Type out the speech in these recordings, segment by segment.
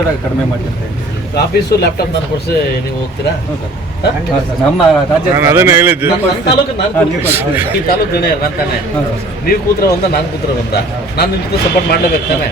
ಒತ್ತಡ ಕಡಿಮೆ ಮಾಡಿ ಅಂತ ಹೇಳಿ. ಆಫೀಸು ಲ್ಯಾಪ್ಟಾಪ್ ನಾನು ಕೊಡಿಸಿ ನೀವು ಹೋಗ್ತೀರಾ? ನಮ್ಮ ರಾಜ್ಯ ತಾಲೂಕು ಈ ತಾಲೂಕು ಜನ ನಾನು ತಾನೆ. ನೀವು ಕೂತ್ರ ಒಂದ ನಾನು ಕೂತ್ರ ಒಂದ, ನಾನು ನಿಮ್ಗೆ ಸಪೋರ್ಟ್ ಮಾಡಲೇಬೇಕು ತಾನೆ.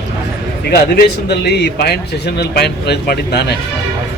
ಈಗ ಅಧಿವೇಶನದಲ್ಲಿ ಈ ಪಾಯಿಂಟ್ ಸೆಷನ್ನಲ್ಲಿ ಪಾಯಿಂಟ್ ರೈಸ್ ಮಾಡಿದ್ದು ನಾನೇ.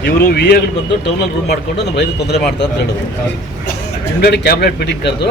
ಇವರು ವಿ ಎಗಳು ಬಂದು ಟೌನಲ್ಲಿ ರೂಮ್ ಮಾಡಿಕೊಂಡು ನಮ್ಮ ರೈತರು ತೊಂದರೆ ಮಾಡ್ತಾರೆ ಅಂತ ಹೇಳಿದ್ರು. ಹಿಂದಡಿ ಕ್ಯಾಬಿನೆಟ್ ಮೀಟಿಂಗ್ ಕರೆದು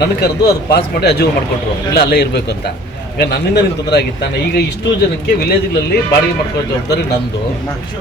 ನನ್ನ ಕರೆದು ಅದು ಪಾಸ್ ಮಾಡಿ ಅಜೀವ್ ಮಾಡಿಕೊಟ್ರು, ಇಲ್ಲ ಅಲ್ಲೇ ಇರಬೇಕು ಅಂತ. ಈಗ ನನ್ನಿಂದ ನಿಮ್ಗೆ ತೊಂದರೆ ಆಗಿತ್ತಾನೆ. ಈಗ ಇಷ್ಟು ಜನಕ್ಕೆ ವಿಲೇಜ್ಗಳಲ್ಲಿ ಬಾಡಿಗೆ ಮಾಡ್ಕೊಳ್ಳೋ ಜವಾಬ್ದಾರಿ ನಂದು,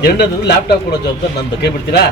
ಎರಡನೇದು ಲ್ಯಾಪ್ಟಾಪ್ ಕೊಡೋ ಜವಾಬ್ದಾರಿ ನಂದು. ಕೈ ಬಿಡ್ತೀರಾ?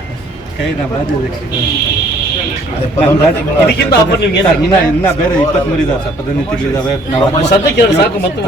ಇದಕ್ಕಿಂತ ಆಫರ್ ನಿಮ್ಗೆ ಇನ್ನ ಬೇರೆ 23 ಇದಾವೆ ಸರ್, ಪ್ರತಿನಿಧಿಗಳಿದಾವೆ. ಸದ್ಯಕ್ಕೆ ಎರಡು ಸಾಕು, ಮತ್ತೆ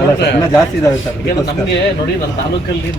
ಜಾಸ್ತಿ ಇದಾವೆ ಸರ್. ನಮಗೆ ನೋಡಿ, ನನ್ನ ತಾಲೂಕಲ್ಲಿ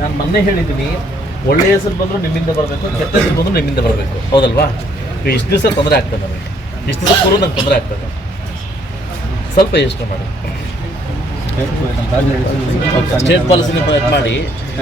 ನಾನು ಮೊನ್ನೆ ಹೇಳಿದ್ದೀನಿ, ಒಳ್ಳೆ ಹೆಸರು ಬಂದರೂ ನಿಮ್ಮಿಂದ ಬರಬೇಕು, ಕೆಟ್ಟ ಹೆಸರು ಬಂದರೂ ನಿಮ್ಮಿಂದ ಬರಬೇಕು, ಹೌದಲ್ವಾ? ಇಷ್ಟು ದಿವಸ ತೊಂದರೆ ಆಗ್ತದೆ ನನಗೆ, ಇಷ್ಟು ದಿವಸ ಕೂಡ ನಂಗೆ ತೊಂದರೆ ಆಗ್ತದೆ. ಸ್ವಲ್ಪ ಯೋಚನೆ ಮಾಡಿ, ಸ್ಟೇಟ್ ಪಾಲಿಸಿನ ಪ್ರಯತ್ನ ಮಾಡಿ.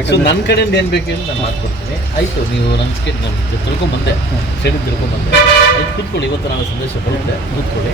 ಸೊ ನನ್ನ ಕಡೆಯಿಂದ ಏನು ಬೇಕು ಹೇಳಿ ನಾನು ಮಾಡ್ಕೊಡ್ತೀನಿ. ಆಯಿತು, ನೀವು ನನ್ನ ಸ್ಟೇಟ್ ನಮ್ಮ ತಿಳ್ಕೊಂಬಂದೆ, ಸ್ಟೇಟಿಗೆ ತಿಳ್ಕೊಂಬಂದೆ. ಆಯ್ತು, ಕೂತ್ಕೊಳ್ಳಿ. ಇವತ್ತು ನಾನು ಸಂದೇಶ ಬರುತ್ತೆ, ಕೂತ್ಕೊಳ್ಳಿ.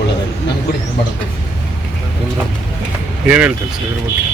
ಒಳ್ಳೆದಾಗಿ ನಾನು ಕೂಡ ಇದು ಮಾಡೋದು. ಏನು ಹೇಳ್ತಾರೆ ಸರ್ ಇದ್ರ ಬಗ್ಗೆ?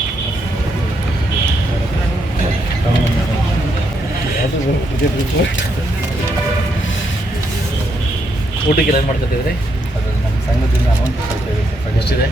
ಊಟಕ್ಕೆ ಏನು ಮಾಡ್ಕೊತೀವಿ? ಅದು ನಮ್ಮ ಸಂಘದಿಂದ ಅಮೌಂಟ್ ಕೊಡ್ತೇವೆ ಸರ್. ಎಷ್ಟಿದೆ?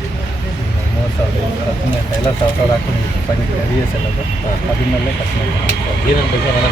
30,000 ಎಲ್ಲ ಸಾವಿರ ಹಾಕೊಂಡು ಸಂಘಕ್ಕೆ RES ಎಲ್ಲದು ಅದನ್ನೆಲ್ಲೇ ಖರ್ಚು ಮಾಡ್ತೀವಿ. ಏನೇನು ಬೇಕು ಅದೆಲ್ಲ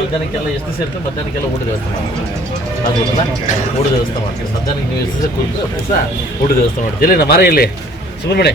ಮಧ್ಯಾಹ್ನಕ್ಕೆಲ್ಲ ಎಷ್ಟು ದಿವಸ ಇರ್ತದೆ? ಮಧ್ಯಾಹ್ನಕ್ಕೆಲ್ಲ ಊಟ ವ್ಯವಸ್ಥೆ ಮಾಡ್ತೀವಿ. ಅದಿರಲ್ಲ, ಊಟ ವ್ಯವಸ್ಥೆ ಮಾಡ್ತೀವಿ. ಮಧ್ಯಾಹ್ನಕ್ಕೆ ನೀವು ಎಷ್ಟು ದಿವಸ ಕೂತು ಸಹ ಊಟ ವ್ಯವಸ್ಥೆ ಮಾಡ್ತೀವಿ. ಇಲ್ಲಿ ನಮ್ಮ ಇಲ್ಲಿ ಸುಬ್ರಹ್ಮಣ್ಯ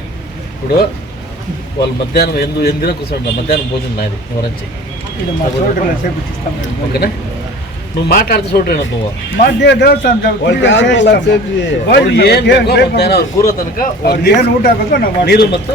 ಕೊಡು. వాళ్ళు మధ్యాహ్నం ಎಂದಿನ కూర్చోండి. మధ్యాహ్నం భోజనం నాది, నువ్వు రంచి ఓకేనా? నువ్వు మాట్లాడితే చూడరే నువ్వు ಏನು ಬೇಕೋ ಮಧ್ಯಾಹ್ನ ಅವ್ರು ಕೂರೋ ತನಕ ನೀರು ಮತ್ತು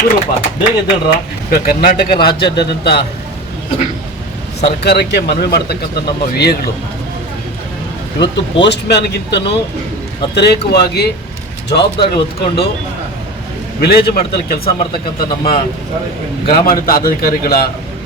ಕೂರಪ್ಪ. ಬೇಗ ಎದ್ದೇಳ್ರ. ಕರ್ನಾಟಕ ರಾಜ್ಯಾದ್ಯಂತ ಸರ್ಕಾರಕ್ಕೆ ಮನವಿ ಮಾಡ್ತಕ್ಕಂಥ ನಮ್ಮ ವಿಎಗಳು ಇವತ್ತು ಪೋಸ್ಟ್ ಮ್ಯಾನ್ಗಿಂತನೂ ಅತಿರೇಕವಾಗಿ ಜವಾಬ್ದಾರಿ ಹೊತ್ಕೊಂಡು ವಿಲೇಜ್ ಮಟ್ಟದಲ್ಲಿ ಕೆಲಸ ಮಾಡ್ತಕ್ಕಂಥ ನಮ್ಮ ಗ್ರಾಮಾಡಳಿತ ಅಧಿಕಾರಿಗಳ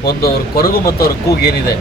ಒಂದು ಅವ್ರ ಕೊರಗು ಮತ್ತು ಅವ್ರ ಕೂಗು ಏನಿದೆ,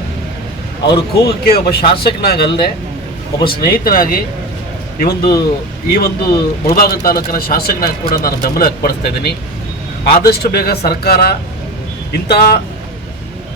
ಅವ್ರ ಕೂಗಕ್ಕೆ ಒಬ್ಬ ಶಾಸಕನಾಗಲ್ಲದೆ ಒಬ್ಬ ಸ್ನೇಹಿತನಾಗಿ ಈ ಒಂದು ಮುಳಬಾಗಿಲು ತಾಲೂಕಿನ ಶಾಸಕನಾಗಿ ಕೂಡ ನಾನು ಬೆಂಬಲ ವ್ಯಕ್ತಪಡಿಸ್ತಾ ಇದ್ದೀನಿ. ಆದಷ್ಟು ಬೇಗ ಸರ್ಕಾರ ಇಂಥ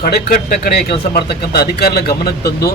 ಕಡೆ ಕೆಲಸ ಮಾಡ್ತಕ್ಕಂಥ ಅಧಿಕಾರಿಗಳ ಗಮನಕ್ಕೆ ತಂದು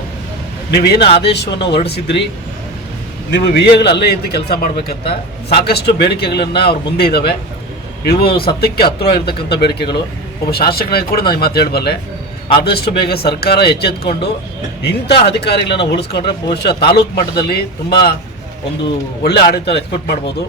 ನೀವೇನು ಆದೇಶವನ್ನು ಹೊರಡಿಸಿದ್ರಿ, ನೀವು ವಿಎಗಳು ಅಲ್ಲೇ ಇದ್ದು ಕೆಲಸ ಮಾಡಬೇಕಂತ ಸಾಕಷ್ಟು ಬೇಡಿಕೆಗಳನ್ನು ಅವ್ರ ಮುಂದೆ ಇದ್ದಾವೆ. ಇವು ಸತ್ಯಕ್ಕೆ ಹತ್ತಿರವಾಗಿರ್ತಕ್ಕಂಥ ಬೇಡಿಕೆಗಳು. ಒಬ್ಬ ಶಾಸಕನಾಗಿ ಕೂಡ ನಾನು ಮಾತು ಹೇಳಬಲ್ಲೆ. ಆದಷ್ಟು ಬೇಗ ಸರ್ಕಾರ ಎಚ್ಚೆತ್ಕೊಂಡು ಇಂಥ ಅಧಿಕಾರಿಗಳನ್ನು ಉಳಿಸ್ಕೊಂಡ್ರೆ ಬಹುಶಃ ತಾಲೂಕು ಮಟ್ಟದಲ್ಲಿ ತುಂಬ ಒಂದು ಒಳ್ಳೆ ಆಡಳಿತ ಎಕ್ಸ್ಪೆಕ್ಟ್ ಮಾಡ್ಬೋದು.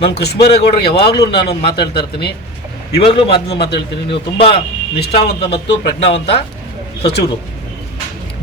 ನಾನು ಕೃಷ್ಣಬೈರೇಗೌಡರಿಗೆ ಯಾವಾಗಲೂ ನಾನು ಮಾತಾಡ್ತಾ ಇರ್ತೀನಿ, ಇವಾಗಲೂ ಮಾತಾಡ್ತೀನಿ, ನೀವು ತುಂಬ ನಿಷ್ಠಾವಂತ ಮತ್ತು ಪ್ರಜ್ಞಾವಂತ ಸಚಿವರು.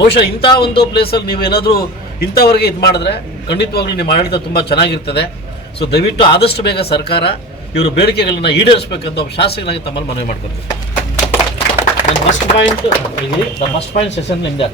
ಬಹುಶಃ ಇಂಥ ಒಂದು ಪ್ಲೇಸಲ್ಲಿ ನೀವೇನಾದರೂ ಇಂಥವ್ರಿಗೆ ಇದು ಮಾಡಿದ್ರೆ ಖಂಡಿತವಾಗ್ಲೂ ನಿಮ್ಮ ಆಡಳಿತ ತುಂಬ ಚೆನ್ನಾಗಿರ್ತದೆ. ಸೊ ದಯವಿಟ್ಟು ಆದಷ್ಟು ಬೇಗ ಸರ್ಕಾರ ಇವರು ಬೇಡಿಕೆಗಳನ್ನ ಈಡೇರಿಸಬೇಕಂತ ಒಬ್ಬ ಶಾಸಕನಾಗಿ ತಮ್ಮಲ್ಲಿ ಮನವಿ ಮಾಡ್ಕೊಡ್ತೀನಿ. ನನ್ನ ಫಸ್ಟ್ ಪಾಯಿಂಟ್ ಸೆಷನ್ ನಿಂದೆ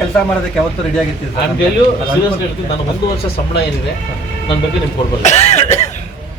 ಕೆಲಸ ಮಾಡೋದಕ್ಕೆ ಯಾವತ್ತೂ ರೆಡಿ ಆಗಿರ್ತೀವಿ. ನಾನು 1 ವರ್ಷ ಸಂಬಳ ಏನಿದೆ ನನ್ನ ಬಗ್ಗೆ ನಿಮ್ಗೆ ಕೊಡಬಲ್ಲೆ.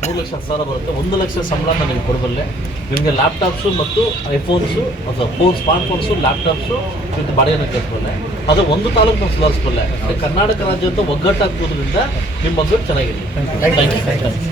3,00,000 ಬರುತ್ತೆ. 1,00,000 ಸಂಬಳ ನಾನು ನಿಮ್ಗೆ ಕೊಡಬಲ್ಲೆ. ನಿಮಗೆ ಲ್ಯಾಪ್ಟಾಪ್ಸು ಮತ್ತು ಐಫೋನ್ಸು ಅಥವಾ ಸ್ಮಾರ್ಟ್ಫೋನ್ಸು, ಲ್ಯಾಪ್ಟಾಪ್ಸು ಮತ್ತು ಬಾಡಿಗೆನ ಕೇಳ್ಬಲ್ಲೆ. ಅದು ಒಂದು ತಾಲೂಕು ನಾವು ಸುಧಾರಿಸ್ಬಲ್ಲೆ. ಕರ್ನಾಟಕ ರಾಜ್ಯದ ಒಗ್ಗಟ್ಟಾಗ್ಬೋದ್ರಿಂದ ನಿಮ್ಮ ಒಗ್ಗಟ್ಟು ಚೆನ್ನಾಗಿದೆ. Thank you.